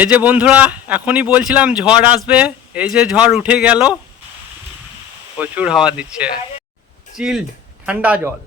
এই যে বন্ধুরা এখনই বলছিলাম ঝড় আসবে, এই যে ঝড় উঠে গেল, প্রচুর হাওয়া দিচ্ছে, চিল্ড ঠান্ডা জল।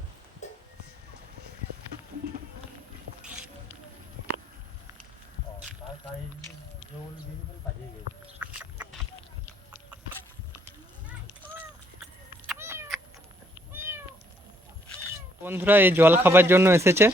বন্ধুরা এই জল খাবার জন্য এসেছে,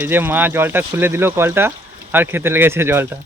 এই যে মা জলটা খুলে দিল কলটা আর খেতে লেগেছে জলটা।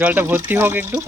জলটা ভর্তি হোক একটু,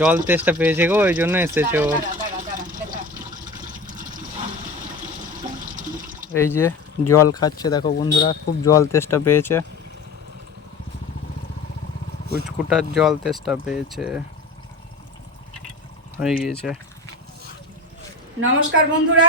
জল তেষ্টা পেয়েছে গো, ওই জন্য এসেছে ও। এই যে জল খাচ্ছে দেখো বন্ধুরা, খুব জল তেষ্টা পেয়েছে, কুচকুটার জল তেষ্টা পেয়েছে, হয়ে গিয়েছে। নমস্কার বন্ধুরা,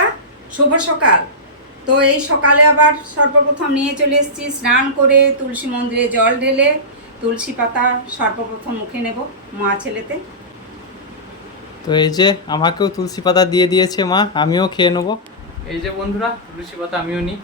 শুভ সকাল। তো এই সকালে আবার সর্বপ্রথম নিয়ে চলে এসেছি স্নান করে তুলসী মন্দিরে জল ঢেলে তুলসী পাতা সর্বপ্রথম মুখে নেব মা ছেলেতে। তো এই যে আমাকেও তুলসী পাতা দিয়ে দিয়েছে মা, আমিও খেয়ে নেবো। এই যে বন্ধুরা তুলসী পাতা আমিও নিই।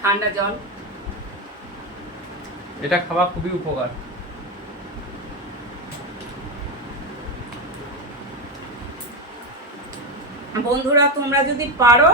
ঠান্ডা জল, এটা খাওয়া খুবই উপকার। বন্ধুরা তোমরা যদি পারো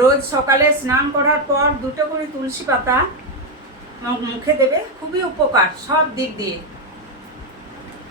রোজ সকালে স্নান করার পর দুটো করে তুলসী পাতা মুখে দেবে, খুবই উপকার সব দিক দিয়ে।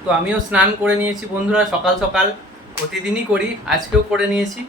তো আমিও স্নান করে নিয়েছি বন্ধুরা, সকাল সকাল প্রতিদিনই করি, আজকেও করে নিয়েছি।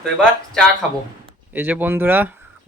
তো এবার চা খাবো। এই যে বন্ধুরা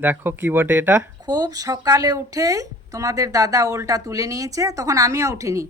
দেখো কি বটে এটা, খুব সকালে উঠেই তোমাদের দাদা ওলটা তুলে নিয়েছে, তখন আমিও উঠিনি,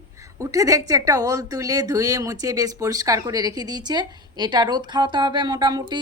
উঠে দেখছি একটা ওল তুলে ধুয়ে মুছে বেশ পরিষ্কার করে রেখে দিয়েছে। এটা রোদ খাওয়াতে হবে মোটামুটি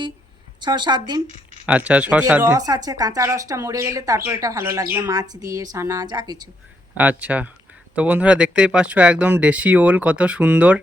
6-7 দিন। আচ্ছা 6-7 দিন। রস আছে, কাঁচা রসটা মরে গেলে তারপর এটা ভালো লাগবে মাছ দিয়ে, সানা যা কিছু। আচ্ছা তো বন্ধুরা দেখতেই পাচ্ছ একদম দেশি ওল, কত সুন্দর।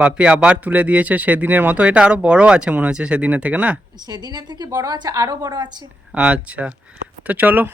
বাপি আবার তুলে দিয়েছে সেদিনের মতো, এটা আরো বড় আছে মনে হচ্ছে সেদিনের থেকে, না? সেদিনের থেকে বড় আছে, আরো বড় আছে। আচ্ছা তো চলো।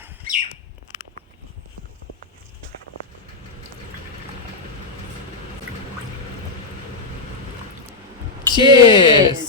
Cheers!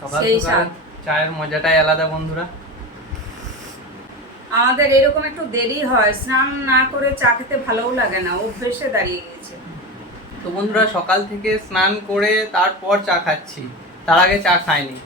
সকাল সকাল চায়ের মজাটাই আলাদা বন্ধুরা। আমাদের এরকম একটু দেরি হয়, স্নান না করে চা খেতে ভালোও লাগে না, অভ্যেসে দাঁড়িয়ে গেছে। তো বন্ধুরা সকাল থেকে স্নান করে তারপর চা খাচ্ছি, তার আগে চা খাইনি,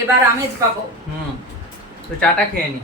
এবার আমেজ পাবো। তো চাটা খেয়ে নি।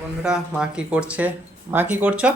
বন্ধুরা মা কি করছে, মা কি করছো?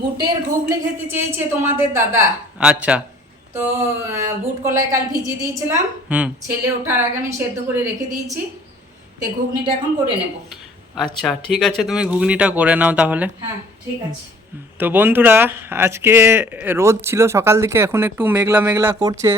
বুটের ঘুগনি খেতে চেয়েছে তোমাদের দাদা। আচ্ছা। তো বুট কলাই কাল ভিজিয়ে দিয়েছিলাম, ছেলে ওঠার আগে আমি সেদ্ধ করে রেখে দিয়েছি, তো ঘুগনিটা এখন করে নেব। আচ্ছা ঠিক আছে, তুমি ঘুগনিটা করে নাও তাহলে। হ্যাঁ ঠিক আছে। তো বন্ধুরা আজকে রোদ ছিল সকাল দিকে, এখন একটু মেঘলা মেঘলা করছে,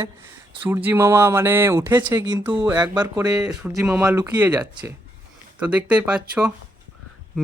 সূর্যি মামা মানে উঠেছে কিন্তু একবার করে সূর্যি মামা লুকিয়ে যাচ্ছে। তো দেখতেই পাচ্ছ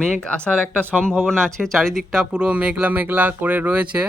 মেঘ আসার একটা সম্ভাবনা আছে, চারিদিকটা পুরো মেঘলা মেঘলা করে রয়েছে।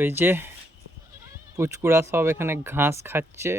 ওই যে পুচকুড়া সব এখানে ঘাস খাচ্ছে,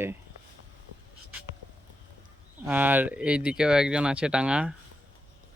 আর এই দিকেও একজন আছে টাঙা।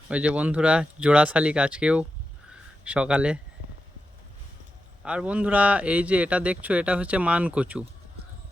ওই যে বন্ধুরা জোড়া শালিক আজকেও সকালে। আর বন্ধুরা এই যে এটা দেখছো, এটা হচ্ছে মানকচু।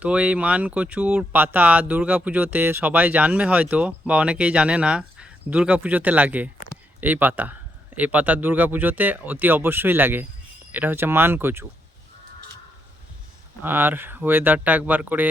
তো এই মানকচুর পাতা দুর্গাপুজোতে সবাই জানবে হয়তো, বা অনেকেই জানে না, দুর্গাপুজোতে লাগে এই পাতা। এই পাতা দুর্গাপুজোতে অতি অবশ্যই লাগে। এটা হচ্ছে মানকচু। আর ওয়েদারটা একবার করে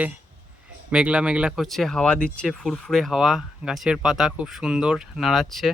মেঘলা মেঘলা করছে, হাওয়া দিচ্ছে, ফুরফুরে হাওয়া, গাছের পাতা খুব সুন্দর নাড়াচ্ছে,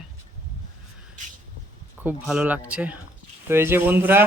খুব ভালো লাগছে। তো এই যে বন্ধুরা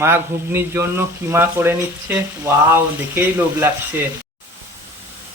মা ঘুগনির জন্য কিমা করে নিচ্ছে, ওয়াও দেখেই লোভ লাগছে।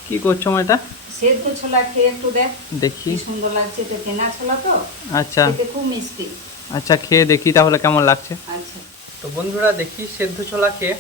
কি করছো মা এটা? সেদ্ধ ছোলা খেয়ে একটু দেখ, দেখি। কি সুন্দর লাগছে, তো কেনা ছোলা তো, আচ্ছা খেতে খুব মিষ্টি। আচ্ছা খেয়ে দেখি তাহলে কেমন লাগছে। আচ্ছা তো বন্ধুরা দেখি সেদ্ধ ছোলা খেয়ে।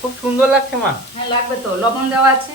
খুব সুন্দর লাগছে মা। হ্যাঁ লাগবে তো, লবণ দেওয়া আছে,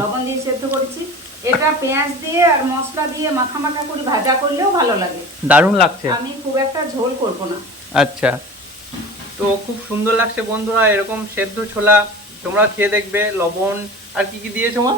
লবণ দিয়ে সেদ্ধ করেছি। এটা পেঁয়াজ দিয়ে আর মশলা দিয়ে মাখা মাখা করে ভাজা করলেও ভালো লাগে, দারুণ লাগছে। আমি খুব একটা ঝোল করব না। আচ্ছা তো খুব সুন্দর লাগছে বন্ধুরা, এরকম সেদ্ধ ছোলা তোমরা খেয়ে দেখবে। লবণ আর কি কি দিয়েছো মা?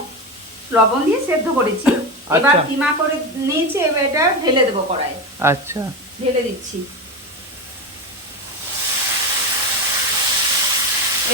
লবণ দিয়ে সেদ্ধ করেছি, এবার কিমা করে নিয়েছি, এবার এটা ঢেলে দেবো কড়াইয়ে। আচ্ছা ঢেলে দিচ্ছি।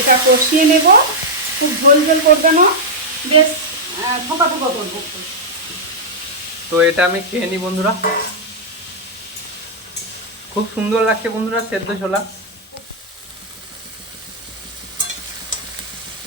এটা কষিয়ে নেব, খুব ঝোল ঝোল করবে না, বেশ থোকা থোকা করবো। তো এটা আমি খেয়ে নিই বন্ধুরা। খুব সুন্দর লাগছে বন্ধুরা সেদ্ধ ছোলা।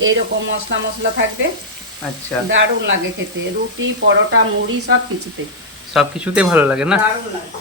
এইরকম মশলা মশলা থাকবে, আচ্ছা, দারুণ লাগে খেতে, রুটি পরোটা মুড়ি সব কিছুতে সব কিছুতেই ভালো লাগে না? দারুণ লাগে।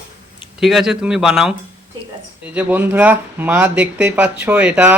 ঠিক আছে, তুমি বানাও। ঠিক আছে। এই যে বন্ধুরা, মা দেখতেই পাচ্ছ, এটা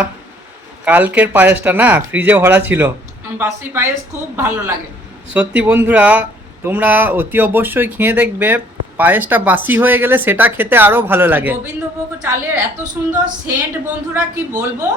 কালকের পায়েসটা না, ফ্রিজে ভরা ছিল। বাসি পায়েস খুব ভালো লাগে। সত্যি বন্ধুরা, তোমরা অতি অবশ্যই খেয়ে দেখবে, পায়েসটা বাসি হয়ে গেলে সেটা খেতে আরো ভালো লাগে। গোবিন্দভোগ চালের এত সুন্দর সেন্ট বন্ধুরা, কি বলবো,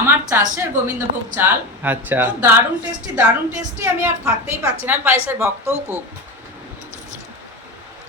আমার চাষের গোবিন্দভোগ চাল। আচ্ছা, তো দারুণ টেস্টি, দারুণ টেস্টি, আমি আর থাকতেই পারছি না, পায়েসের ভক্তও খুব।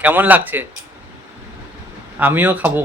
কেমন লাগছে? আমিও খাবো,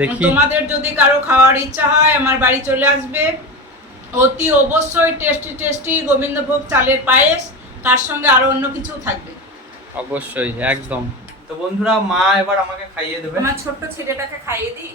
দেখি। তোমাদের যদি কারো খাওয়ার ইচ্ছা হয় আমার বাড়ি চলে আসবে, অতি অবশ্যই টেস্টি টেস্টি গোবিন্দভোগ চালের পায়েস, তার সঙ্গে আরো অন্য কিছু থাকবে। অবশ্যই, একদম। তো বন্ধুরা, মা এবার আমাকে খাইয়ে দেবে। আমার ছোট্ট ছেলেটাকে খাইয়ে দিই।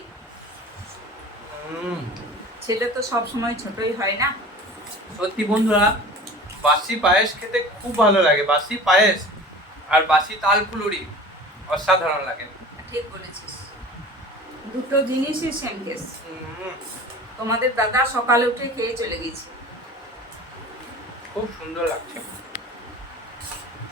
ছেলে তো সব সময় ছোটই হয় না। সত্যি বন্ধুরা, বাসি পায়েস খেতে খুব ভালো লাগে। বাসি পায়েস আর বাসি তাল ফুলুরি অসাধারণ লাগে। ঠিক বলেছিস, দুটো জিনিসই সেম কেস। তোমাদের দাদা সকালে উঠে খেয়ে চলে গেছে। খুব সুন্দর লাগছে।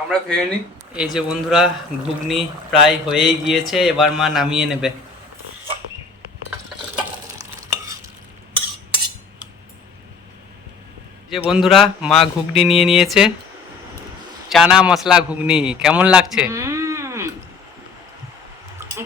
আমরা খেয়ে নিই। এই যে বন্ধুরা, ঘুগনি প্রায় হয়েই গিয়েছে, এবার মা নামিয়ে নেবে। যে বন্ধুরা, মা ঘুগনি নিয়ে নিয়েছে, চানা মশলা ঘুগনি। কেমন লাগছে?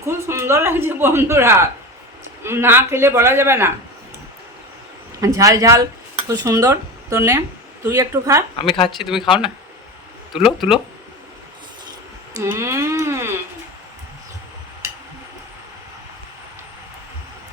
খুব সুন্দর লাগছে বন্ধুরা, না খেলে বলা যাবে না। ঝাল ঝাল খুব সুন্দর। তো নে, তুই একটু খা। আমি খাচ্ছি, তুমি খাও না। তুলো তুলো।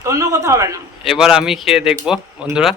অন্য কথা হবে না। এবার আমি খেয়ে দেখবো বন্ধুরা।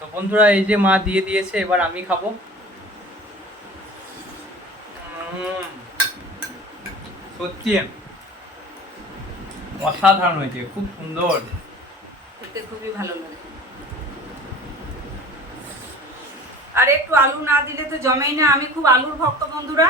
তো বন্ধুরা, এই যে মা দিয়ে দিয়েছে, এবার আমি খাবো। সত্যি অসাধারণ হয়েছে, খুব সুন্দর। খেতে খুবই ভালো লাগে। আর একটু আলু না দিলে তো জমেই না, আমি খুব আলুর ভক্ত বন্ধুরা।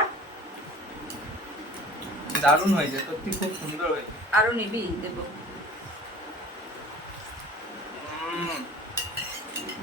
দারুণ হয়েছে, সত্যি খুব সুন্দর হয়েছে। আরো নিবি? দেবো।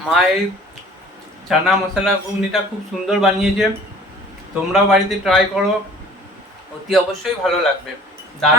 মা এই চানা মশলা ঘুগনিটা খুব সুন্দর বানিয়েছে। তোমরাও বাড়িতে ট্রাই করো, অতি অবশ্যই ভালো লাগবে।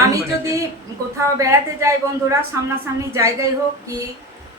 আমি যদি কোথাও বেড়াতে যাই বন্ধুরা, সামনাসামনি জায়গায় হোক কি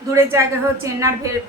দূরের জায়গায় হোক,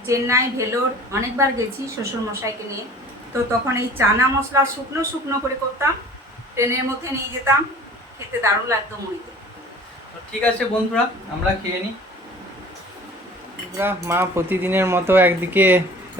চেন্নাই ভেলোর অনেকবার গেছি শ্বশুর মশাইকে নিয়ে, তো তখন এই চানা মশলা শুকনো শুকনো করে করতাম, ট্রেনের মধ্যে নিয়ে যেতাম, খেতে দারুণ লাগতো মুড়িতে। তো ঠিক আছে বন্ধুরা, আমরা খেয়ে নিই। বন্ধুরা, মা প্রতিদিনের মতো একদিকে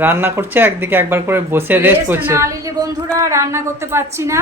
রান্না করছে, একদিকে একবার করে বসে রেস্ট করছে। না নিলে বন্ধুরা রান্না করতে পারছি না।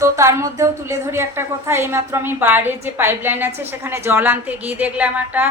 তো তার মধ্যেও তুলে ধরি একটা কথা, এইমাত্র আমি বাইরের যে পাইপলাইন আছে সেখানে জল আনতে গিয়ে দেখলাম একটা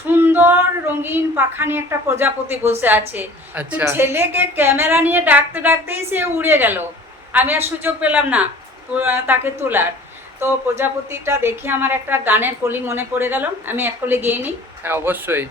সুন্দর রঙিন পাখানি একটা প্রজাপতি বসে আছে। তো ছেলেকে ক্যামেরা নিয়ে ডাকতে ডাকতেই সে উড়ে গেল, আমি আর সুযোগ পেলাম না তাকে তোলার। তো প্রজাপতিটা দেখে আমার একটা গানের কলি মনে পড়ে গেল, আমি এক কলি গেয়ে নিই। হ্যাঁ, অবশ্যই।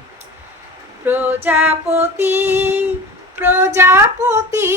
প্রজাপতি প্রজাপতি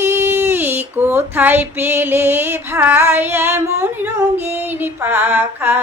কোথায় পেলে ভাই এমন রঙিন পাখা,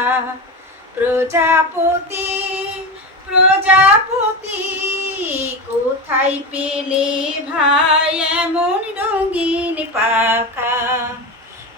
প্রজাপতি প্রজাপতি কোথায় পেলে ভাই এমন রঙিন পাখা,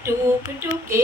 টুকটুকে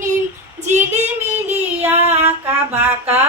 নীল ঝিলিমিলি আঁকা বাঁকা,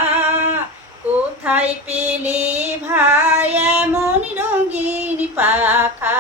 কোথায় পেলে ভাই এমন রঙিন পাখা,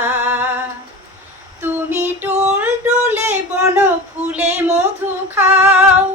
তুমি টুলটুলে বন ফুলে মধু খাও,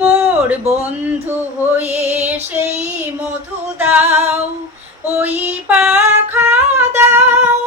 মোর বন্ধু হয়ে সেই মধু দাও, ওই পাখা দাও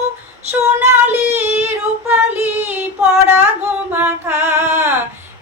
সোনালি রূপালি পরাগ মাখা,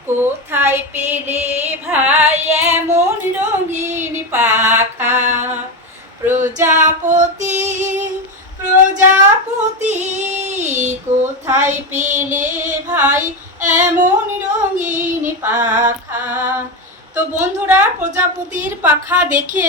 কোথায় পেলে ভাই এমন রঙিন পাখা, প্রজাপতি প্রজাপতি কোথায় পেলে ভাই এমন রঙিন পাখা। তো বন্ধুরা, প্রজাপতির পাখা দেখে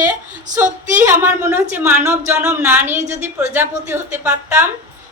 সত্যি আমার মনে হচ্ছে মানব জন্ম না নিয়ে যদি প্রজাপতি হতে পারতাম।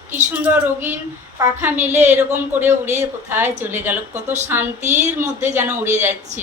কি সুন্দর রঙিন পাখা মেলে এরকম করে উড়ে কোথায় চলে গেল, কত শান্তির মধ্যে যেন উড়ে যাচ্ছে।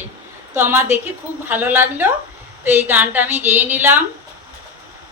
তো আমার দেখে খুব ভালো লাগলো। তো এই গানটা আমি গেয়ে নিলাম।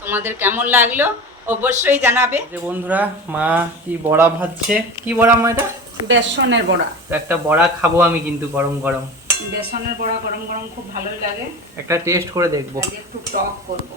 তোমাদের কেমন লাগলো অবশ্যই জানাবে। যে বন্ধুরা, মা কি বড়া ভাজছে। কি বড়া মা এটা? বেসনের বড়া। তো একটা বড়া খাবো আমি কিন্তু গরম গরম। বেসনের বড়া গরম গরম খুব ভালোই লাগে। একটা টেস্ট করে দেখবো। আজ একটু টক করবো।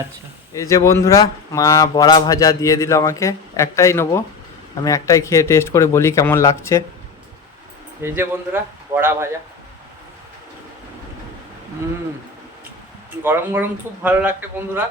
আচ্ছা, এই যে বন্ধুরা, মা বড়া ভাজা দিয়ে দিল আমাকে। একটাই নেবো, আমি একটাই খেয়ে টেস্ট করে বলি কেমন লাগছে। এই যে বন্ধুরা, বড়া ভাজা। গরম গরম খুব ভালো লাগছে বন্ধুরা,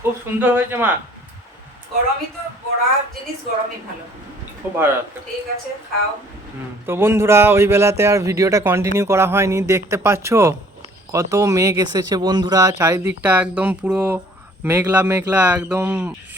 খুব সুন্দর হয়েছে মা। গরমই তো বড়ার জিনিস, গরমই ভালো। খুব ভালো লাগছে। ঠিক আছে, খাও। তো বন্ধুরা, ওই বেলাতে আর ভিডিওটা কন্টিনিউ করা হয়নি। দেখতে পাচ্ছো কত মেঘ এসেছে বন্ধুরা, চারিদিকটা একদম পুরো মেঘলা মেঘলা, একদম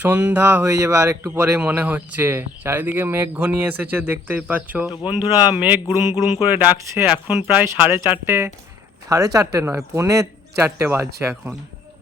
সন্ধ্যা হয়ে যাবে আর একটু পরে মনে হচ্ছে। চারিদিকে মেঘ ঘনিয়ে এসেছে, দেখতেই পাচ্ছো। তো বন্ধুরা, মেঘ গুড়ুম গুড়ুম করে ডাকছে। এখন প্রায় 4:30, 4:30 নয়, 3:45 বাজছে। এখন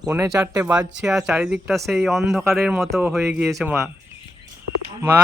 3:45 বাজছে আর চারিদিকটা সেই অন্ধকারের মতো হয়ে গিয়েছে মা। মা,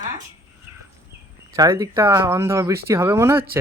হ্যাঁ চারিদিকটা অন্ধকার, বৃষ্টি হবে মনে হচ্ছে।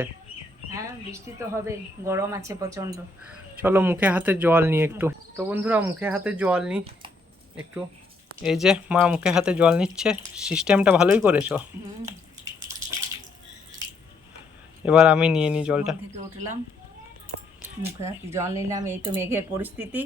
হ্যাঁ, বৃষ্টি তো হবেই, গরম আছে প্রচন্ড। চলো মুখে হাতে জল নিই একটু। তো বন্ধুরা, মুখে হাতে জল নিই একটু। এই যে মা মুখে হাতে জল নিচ্ছে, সিস্টেমটা ভালোই করেছো। এবার আমি নিয়ে নিই জলটা। ঘুম থেকে উঠলাম, মুখে হাতে জল নিলাম। এই তো মেঘের পরিস্থিতি,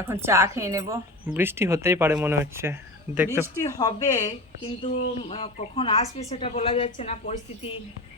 এখন চা খেয়ে নেব। বৃষ্টি হতেই পারে মনে হচ্ছে, দেখতে। বৃষ্টি হবে কিন্তু কখন আসবে সেটা বলা যাচ্ছে না, পরিস্থিতি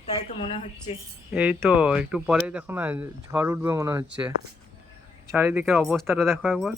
তাই তো মনে হচ্ছে। এই তো একটু পরে দেখো না, ঝড় উঠবে মনে হচ্ছে। চারিদিকের অবস্থাটা দেখো একবার।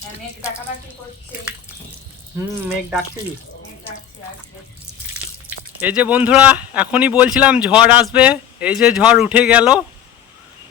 হ্যাঁ, মেঘ ডাকাডাকি করছে। মেঘ ডাকছে কি। মেঘ ডাকছে, আসবে। এই যে বন্ধুরা, এখনই বলছিলাম ঝড় আসবে, এই যে ঝড় উঠে গেল।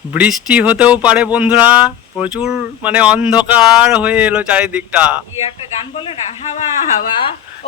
বৃষ্টি হতেও পারে বন্ধুরা, প্রচুর মানে অন্ধকার হয়ে এলো চারিদিকটা। কি একটা গান বলে না, হাওয়া হাওয়া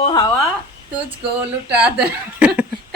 ও হাওয়া তুঝকো লুটা দে,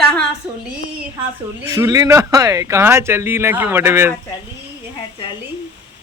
কাহা সুলি হাসুলি শুলি নয়, কাহা চলি নাকি বটে বেশ। চলি হ্যাঁ চলি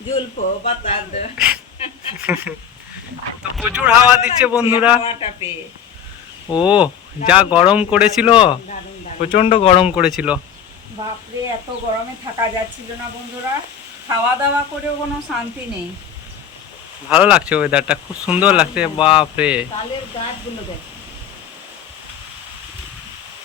জুলফো বাতা দে। তো প্রচুর হাওয়া দিচ্ছে বন্ধুরা। হাওয়াটা পেয়ে ও যা গরম করেছিল, দারুণ দারুণ। প্রচন্ড গরম করেছিল। বাপরে, এত গরমে থাকা যাচ্ছিল না বন্ধুরা, খাওয়া দাওয়া করেও কোনো শান্তি নেই। ভালো লাগছে ওয়েদারটা, খুব সুন্দর লাগছে। বাপরে, কালের গাছগুলো দেখ।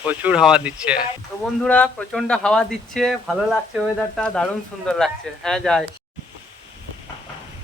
প্রচুর হাওয়া দিচ্ছে। তো বন্ধুরা, প্রচন্ড হাওয়া দিচ্ছে, ভালো লাগছে ওয়েদারটা, দারুণ সুন্দর লাগছে। হ্যাঁ যাই।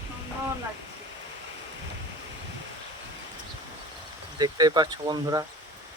সুন্দর লাগছে। দেখতেই পাচ্ছ বন্ধুরা,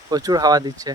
প্রচুর হাওয়া দিচ্ছে।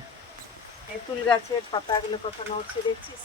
তেঁতুল গাছের পাতাগুলো কত নড়ছে দেখছিস,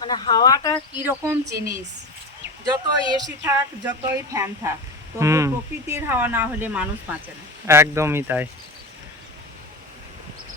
মানে হাওয়াটা কিরকম জিনিস। যত এসি থাক, যতই ফ্যান থাক, তবু প্রকৃতির হাওয়া না হলে মানুষ বাঁচে না। একদমই তাই।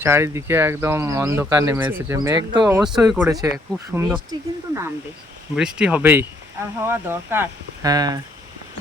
চারিদিকে একদম অন্ধকার নেমে এসেছে। মেঘ তো অবশ্যই করেছে, খুব সুন্দর। বৃষ্টি কিন্তু নামবে, বৃষ্টি হবেই। আর হওয়া দরকার। হ্যাঁ,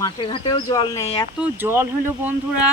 মাঠে ঘাটেও জল নেই, এত জল হলো বন্ধুরা।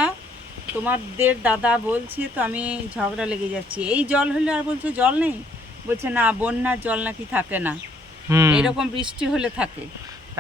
তোমাদের দাদা বলছে তো, আমি ঝগড়া লেগে যাচ্ছি। এই জল হলে আর বলছে জল নেই, বলছে না বন্যার জল নাকি থাকে না, এরকম বৃষ্টি হলে থাকে।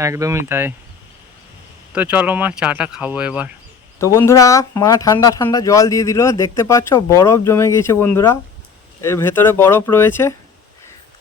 একদমই তাই। তো চলো মা, চাটা খাবো এবার। তো বন্ধুরা, মা ঠান্ডা ঠান্ডা জল দিয়ে দিল। দেখতে পাচ্ছ বরফ জমে গেছে বন্ধুরা, এর ভেতরে বরফ রয়েছে।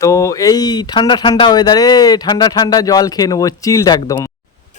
তো এই ঠান্ডা ঠান্ডা ওয়েদারে ঠান্ডা ঠান্ডা জল খেয়ে নেবো, চিল্ড, একদম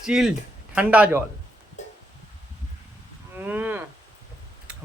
চিল্ড ঠান্ডা জল।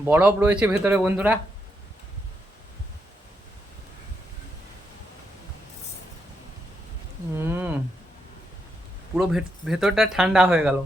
বরফ রয়েছে ভেতরে বন্ধুরা। পুরো ভেতরটা ঠান্ডা হয়ে গেল।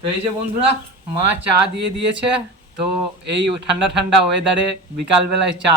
তো এই যে বন্ধুরা, মা চা দিয়ে দিয়েছে। তো এই ঠান্ডা ঠান্ডা ওয়েদারে বিকালবেলায় চা,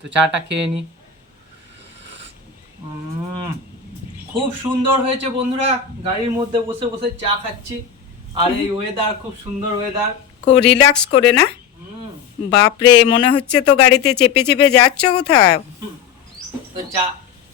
তো চাটা খেয়ে নি। খুব সুন্দর হয়েছে বন্ধুরা, গাড়ির মধ্যে বসে বসে চা খাচ্ছি, আর এই ওয়েদার খুব সুন্দর ওয়েদার, খুব রিল্যাক্স করে না। বাপরে, মনে হচ্ছে তো গাড়িতে চেপে চেপে যাচ্ছ কোথাও। তো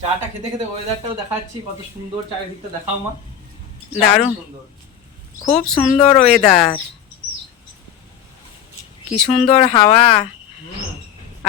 চাটা খেতে খেতে ওয়েদারটাও দেখাচ্ছি, কত সুন্দর চারিদিকটা দেখাও মা। দারুণ সুন্দর। খুব সুন্দর ওয়েদার, কি সুন্দর হাওয়া,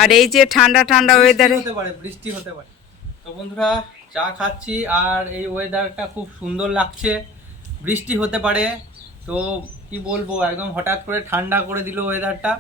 আর এই যে ঠান্ডা ঠান্ডা ওয়েদারে হতে পারে, বৃষ্টি হতে পারে। তো বন্ধুরা চা খাচ্ছি আর এই ওয়েদারটা খুব সুন্দর লাগছে, বৃষ্টি হতে পারে। তো কি বলবো, একদম হঠাৎ করে ঠান্ডা করে দিল ওয়েদারটা।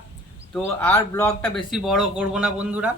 তো আর ব্লগটা বেশি বড় করব না বন্ধুরা,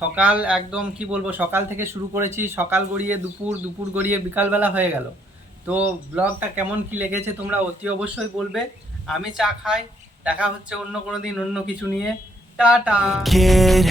সকাল একদম কি বলবো, সকাল থেকে শুরু করেছি, সকাল গড়িয়ে দুপুর, দুপুর গড়িয়ে বিকালবেলা হয়ে গেল। তো ব্লগটা কেমন কি লেগেছে তোমরা অতি অবশ্যই বলবে। আমি চা খাই, দেখা হচ্ছে অন্য কোনো দিন অন্য কিছু নিয়ে। Tata. Kid,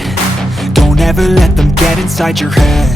don't ever let them get inside your head.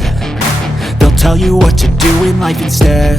They'll tell you what to do in life instead.